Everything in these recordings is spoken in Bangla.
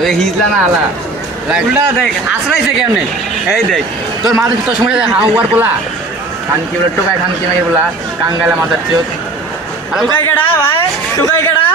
ওই হিজলা না আলা উল্টা দেখ আশ্রয়ছে কেমনে এই দেখ তোর মাথায় তোর সময় হাঁ উয়ার বলা খান কি বলে টোকাই খান কি নাকি বলা কাঙ্গালা মাথার চোখ টুকাই কেডা ভাই টুকাই কেডা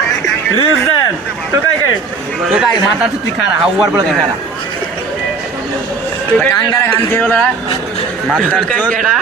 রিলস দেন টুকাই কে টোকাই মাথার চোখ তুই খারা হাঁ উয়ার বলা তুই খারা কাঙ্গালা খান কি বলা মাথার টুকাই চোখ কেডা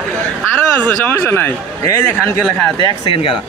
আরো আছে সমস্যা নাই এই যে খান কি বলা খারা তুই 1 সেকেন্ড খারা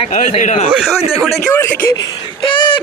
এক এই সেকেন্ড এটা না। ওই দেখো দেখি ওই দেখি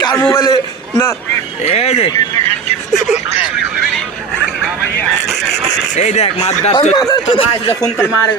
কার মোবাইলে না এই যে এই দেখ মাদার আমার চোখ মাথার চোখ। ভাই এটা ফোন তো মার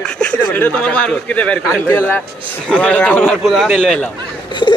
এটা তোমার মার কিতে বের খান করে কি বলা এটা তোমার মার কিতে লইলাম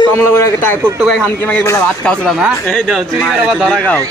কমলা বলে তাই টোকাই খান কি নাকি বলা ভাত খাওয়া না এই দাও চুরি করে আবার ধরা খাও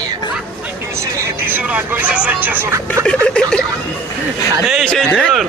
এই সেই তোর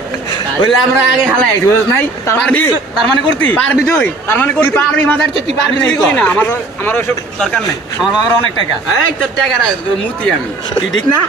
বলে আমরা আগে হালাই বুঝছ নাই পারবি তার মানে করতি পারবি তুই তার মানে তুই করতি পারবি মাদার চোখ তুই পারবি আমি না চুরি করি না আমার ওসব দরকার নেই আমার বাবার অনেক টাকা এই তোর টাকা মুতি আমি তুই ঠিক না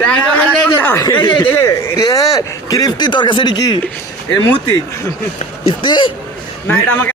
টাকা রে ক্রিপ্টি তোর কাছে এটি কি এ মুতি ইতে না এটা আমাকে